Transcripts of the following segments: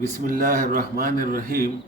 Bismillahir Rahmanir Rahim.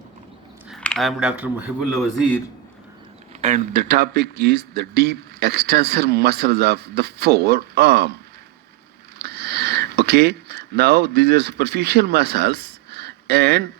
I am Dr. Mohibullah Wazir, and the topic is the deep extensor muscles of the forearm. Okay, now these are superficial muscles, and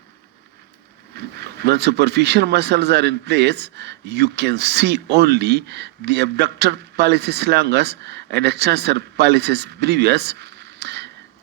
when superficial muscles are in place, you can see only the abductor pollicis longus and extensor pollicis brevis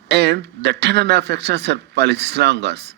and the tendon of extensor pollicis longus.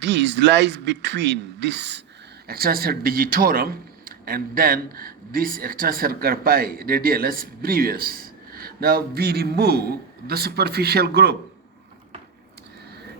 These lies between this extensor digitorum and then this extensor carpi radialis brevis. Now we remove the superficial group,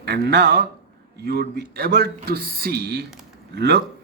and now you would be able to see, look,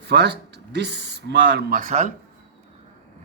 first this small muscle,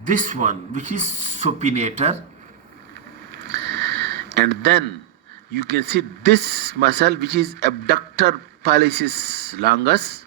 this one which is supinator, and then you can see this muscle which is abductor pollicis longus,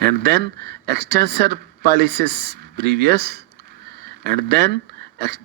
and then extensor pollicis brevis, and then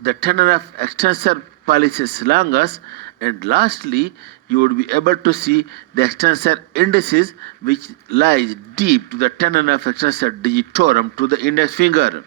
the tendon of extensor pollicis longus, and lastly you would be able to see the extensor indices which lies deep to the tendon of extensor digitorum to the index finger.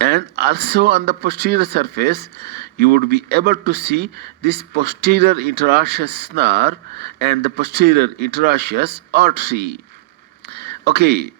And also on the posterior surface you would be able to see this posterior interosseous nerve and the posterior interosseous artery. Okay,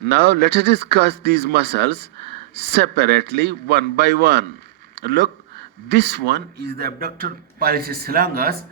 now let us discuss these muscles separately one by one. Look, this one is the abductor pollicis longus,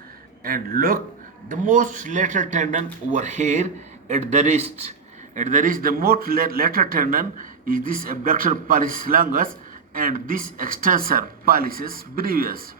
and look, the most lateral tendon over here at the wrist. At the wrist, the most lateral tendon is this abductor pollicis longus and this extensor pollicis brevis.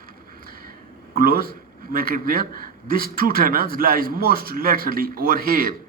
Close, make it clear. These two tendons lies most laterally over here.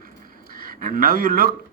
And now you look,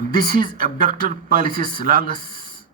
this is abductor pollicis longus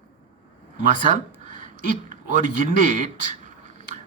muscle. It originates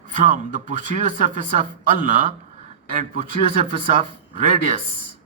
from the posterior surface of ulna and posterior surface of radius,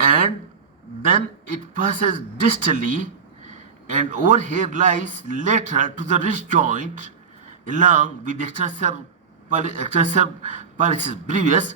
and then it passes distally, and over here lies lateral to the wrist joint along with the extensor pollicis brevis,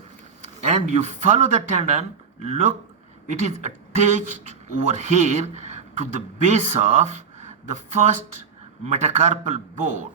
and you follow the tendon. Look, it is attached over here to the base of the first metacarpal bone.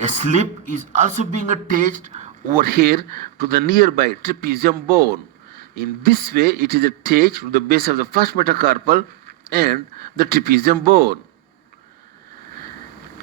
A slip is also being attached over here to the nearby trapezium bone. In this way, it is attached to the base of the first metacarpal and the trapezium bone.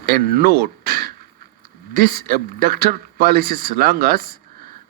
And note, this abductor pollicis longus,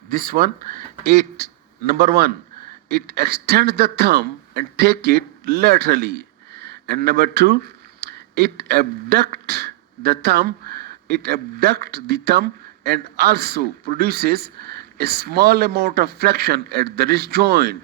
this one, number one, it extends the thumb and take it laterally. And number two, it abducts the thumb and also produces a small amount of flexion at the wrist joint.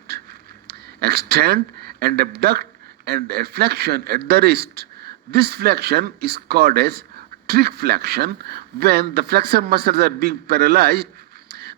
Extend and abduct and a flexion at the wrist. This flexion is called as trick flexion when the flexor muscles are being paralyzed.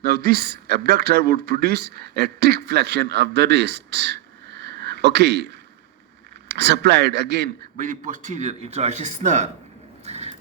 Now this abductor would produce a trick flexion of the wrist. Okay, supplied again by the posterior interosseous nerve.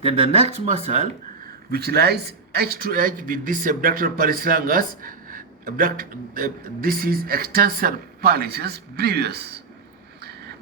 Then the next muscle which lies edge to edge with this abductor pollicis longus, this is extensor pollicis brevis.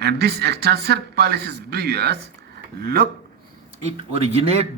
And this extensor pollicis brevis, look, it originates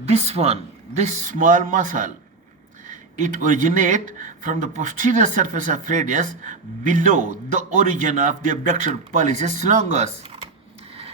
this small muscle. It originates from the posterior surface of radius below the origin of the abductor pollicis longus.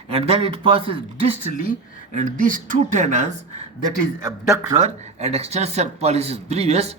And then it passes distally, and these two tendons, that is abductor and extensor pollicis brevis,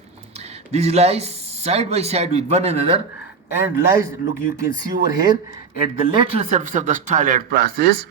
these lies side by side with one another and lies, look, you can see over here at the lateral surface of the styloid process,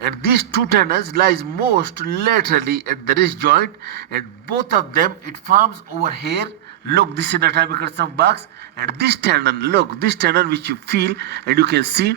and these two tendons lies most laterally at the wrist joint, and both of them it forms over here. Look, this is anatomical snuff box, and this tendon, look, this tendon which you feel and you can see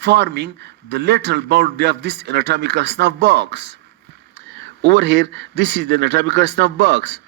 forming the lateral boundary of this anatomical snuff box. Over here, this is the anatomical snuff box.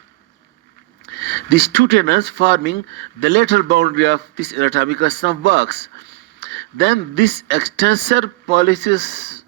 These two tendons forming the lateral boundary of this anatomical snuff box. Then this extensor pollicis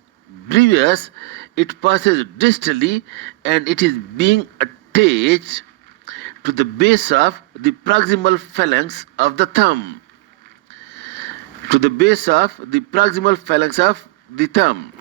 brevis, it passes distally and it is being attached to the base of the proximal phalanx of the thumb. To the base of the proximal phalanx of the thumb.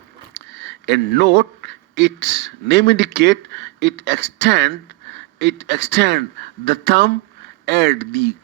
And note, its name indicate it extend the thumb at the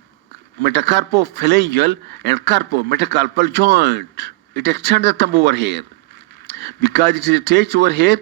metacarpophalangeal and carpometacarpal joint. It extends the thumb over here because it is attached over here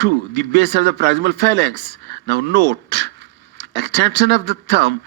to the base of the proximal phalanx. Now note, extension of the thumb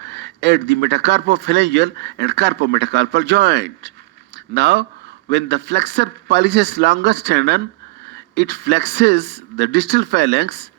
at the metacarpophalangeal and carpometacarpal joint. Now, when the flexor pollicis longus tendon, it flexes the distal phalanx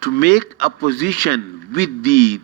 to make a position with the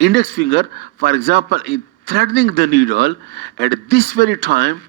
index finger, for example, in threading the needle. At this very time,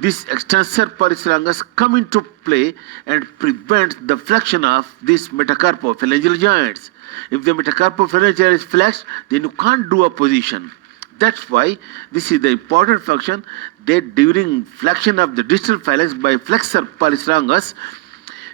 this extensor pollicis longus come into play and prevents the flexion of these metacarpophalangeal joints. If the metacarpophalangeal joint is flexed, then you can't do a position. That's why this is the important function, that during flexion of the distal phalanx by flexor pollicis longus,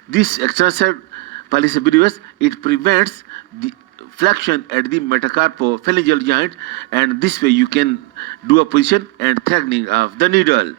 this extensor pollicis brevis, it prevents the flexion at the metacarpophalangeal joint, and this way you can do a position and threading of the needle.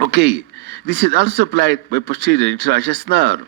Okay, this is also applied by posterior interosseous nerve.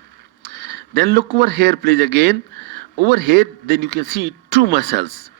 Then look over here, please, again. Over here, then you can see two muscles.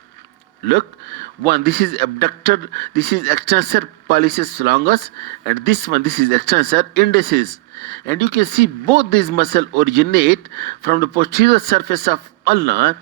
Look, one, this is abductor, this is extensor pollicis longus, and this one, this is extensor indices. And you can see both these muscles originate from the posterior surface of ulna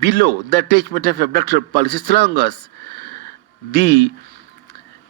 below the attachment of abductor pollicis longus.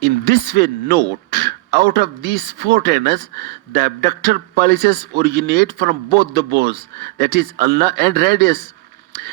In this way, note, out of these four tendons, the abductor pollicis originate from both the bones, that is ulna and radius,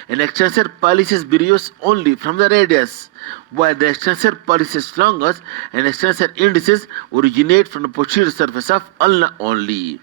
and extensor pollicis brevis only from the radius, while the extensor pollicis longus and extensor indices originate from the posterior surface of ulna only.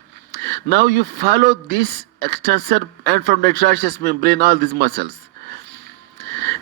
Now you follow this extensor and from the interosseous membrane all these muscles.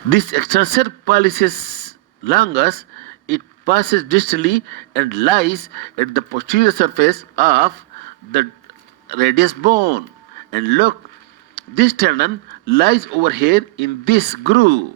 This extensor pollicis longus, it passes distally and lies at the posterior surface of the radius bone. And look, this tendon lies over here in this groove.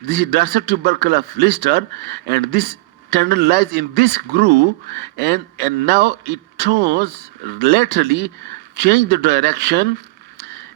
This is dorsal tubercle of Lister, and this tendon lies in this groove, and now it turns laterally, change the direction,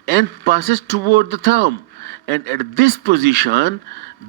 and passes toward the thumb. And at this position,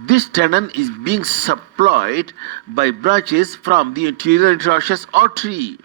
this tendon is being supplied by branches from the anterior interosseous artery.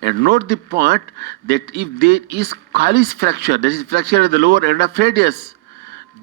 And note the point that if there is Colles fracture, that is fracture at the lower end of radius,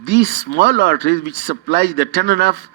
these small arteries which supply the tendon of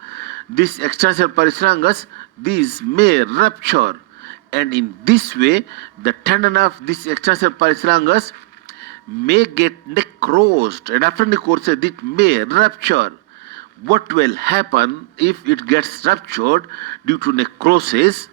this extensor pollicis longus, these may rupture, and in this way the tendon of this extensor pollicis longus may get necrosed, and after necrosis it may rupture. What will happen if it gets ruptured due to necrosis?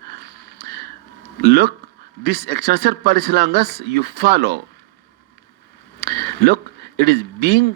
Look, this extensor pollicis longus you follow. Look, it is being,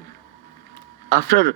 after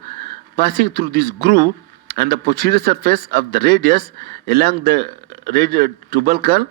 passing through this groove and the posterior surface of the radius along the radial tubercle,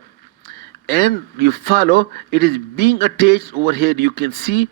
and you follow, it is being attached over here, you can see,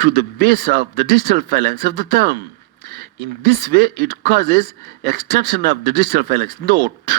to the base of the distal phalanx of the thumb. In this way, it causes extension of the distal phalanx. Note,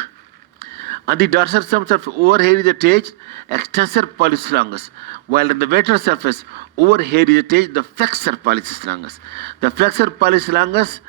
on the dorsal surface over here is attached extensor pollicis longus, while on the ventral surface over here is attached the flexor pollicis longus. The flexor pollicis longus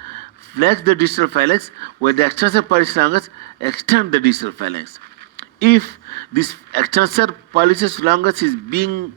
flex the distal phalanx, while the extensor pollicis longus extend the distal phalanx. If this extensor pollicis longus is being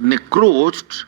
necrosed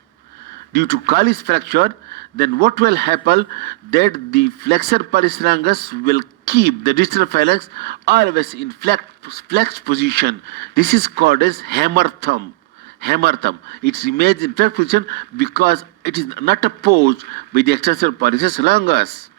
due to Colles fracture, then what will happen, that the flexor pollicis longus will keep the distal phalanx always in flexed position. This is called as hammer thumb. Hammer thumb. It remains in flexed position because it is not opposed by the extensor pollicis longus.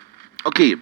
Okay,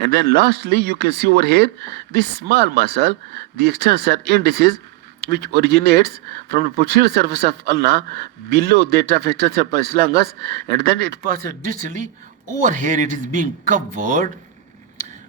and then lastly you can see over here this small muscle, the extensor indices, which originates from the posterior surface of ulna below that of extensor pollicis longus, and then it passes distally. Over here it is being covered.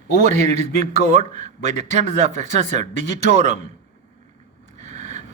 Over here it is being covered by the tendons of extensor digitorum,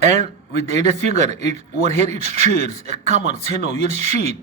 and with the index finger, over here it shares a common synovial sheath,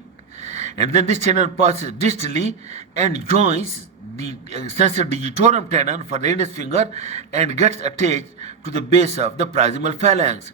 and then this tendon passes distally and joins the extensor digitorum tendon for the index finger and gets attached to the base of the proximal phalanx.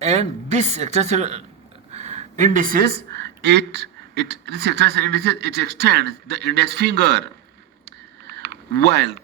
And this extensor indices it extends the index finger. While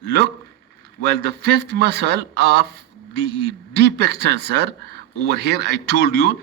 the fifth muscle of the deep extensor, over here I told you,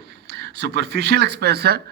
superficial extensor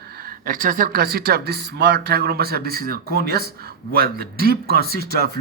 consists of this small triangular muscle, this is a conus, while the deep consists of,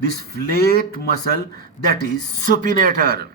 this flat muscle, that is supinator.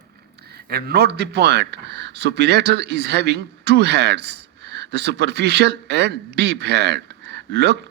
And note the point, supinator is having two heads, the superficial and deep head. Look,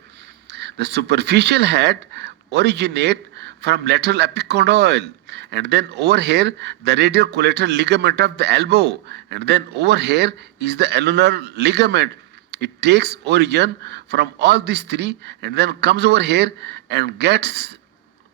the superficial head originate from lateral epicondyle, and then over here the radial collateral ligament of the elbow, and then over here is the ulnar ligament. It takes origin from all these three and then comes over here and gets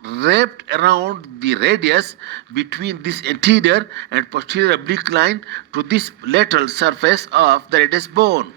wrapped around the radius between this anterior and posterior oblique line to this lateral surface of the radius bone.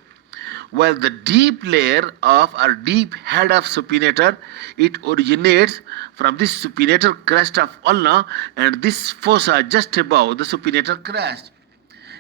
While the deep layer of or deep head of supinator, it originates from this supinator crest of ulna and this fossa just above the supinator crest.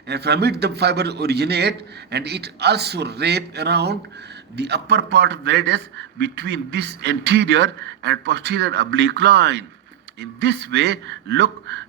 And from it the fibers originate, and it also wrap around the upper part of the radius between this anterior and posterior oblique line. In this way,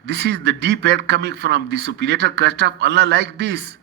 this is the deep head coming from the supinator crest of ulna like this.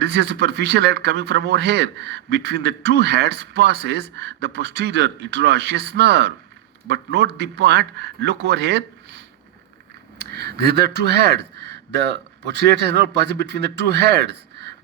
This is superficial head coming from over here. Between the two heads passes the posterior interosseous nerve. But note the point, look over here. These are the two heads. The posterior nerve passes between the two heads.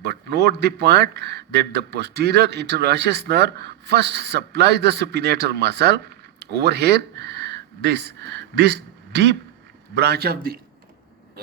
But note the point that the posterior interosseous nerve first supplies the supinator muscle. Over here, this deep branch of the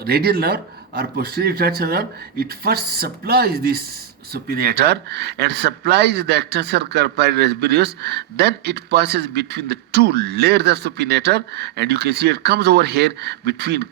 radial nerve or posterior interosseous nerve, it first supplies this supinator and supplies the extensor carpi rasbrius. Then it passes between the two layers of supinator, and you can see it comes over here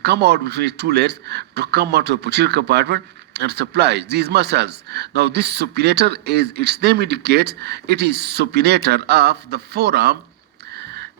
come out between two layers to come out to the posterior compartment and supplies these muscles. Now this supinator, as its name indicates, it is supinator of the forearm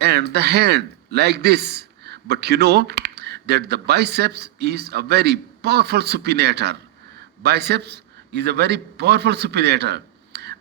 and the hand like this. But you know that the biceps is a very powerful supinator. Biceps is a very powerful supinator.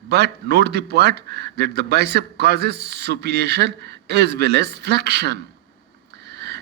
But note the point that the bicep causes supination as well as flexion.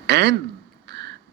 And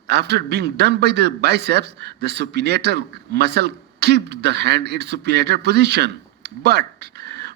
after being done by the biceps, the supinator muscle keeps the hand in supinator position. But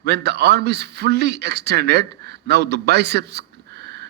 when the arm is fully extended, now the biceps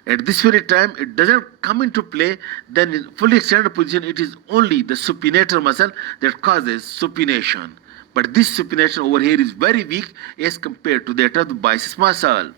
at this very time it doesn't come into play. Then in fully extended position, it is only the supinator muscle that causes supination. But this supination over here is very weak as compared to that of the biceps muscle.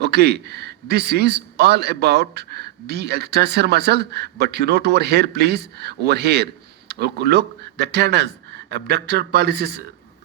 Okay, this is all about the extensor muscle. But you note over here, please, over here, look, the tendons, abductor pollicis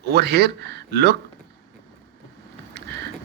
over here, look,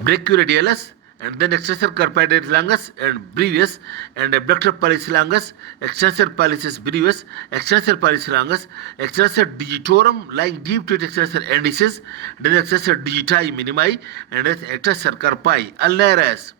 brachioradialis, and then extensor carpi longus and brevis, and abductor pollicis longus, extensor pollicis brevis, extensor pollicis longus, extensor digitorum lying deep to its extensor indices, then extensor digiti minimi, and extensor carpi ulnaris.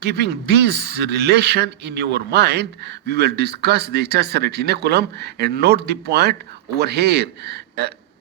Keeping these relation in your mind, we will discuss the extensor retinaculum, and note the point over here.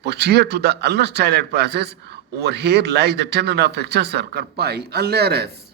Posterior to the ulnar styloid process, over here lies the tendon of extensor carpi ulnaris.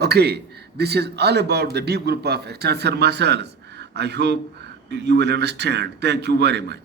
Okay, this is all about the deep group of extensor muscles. I hope you will understand. Thank you very much.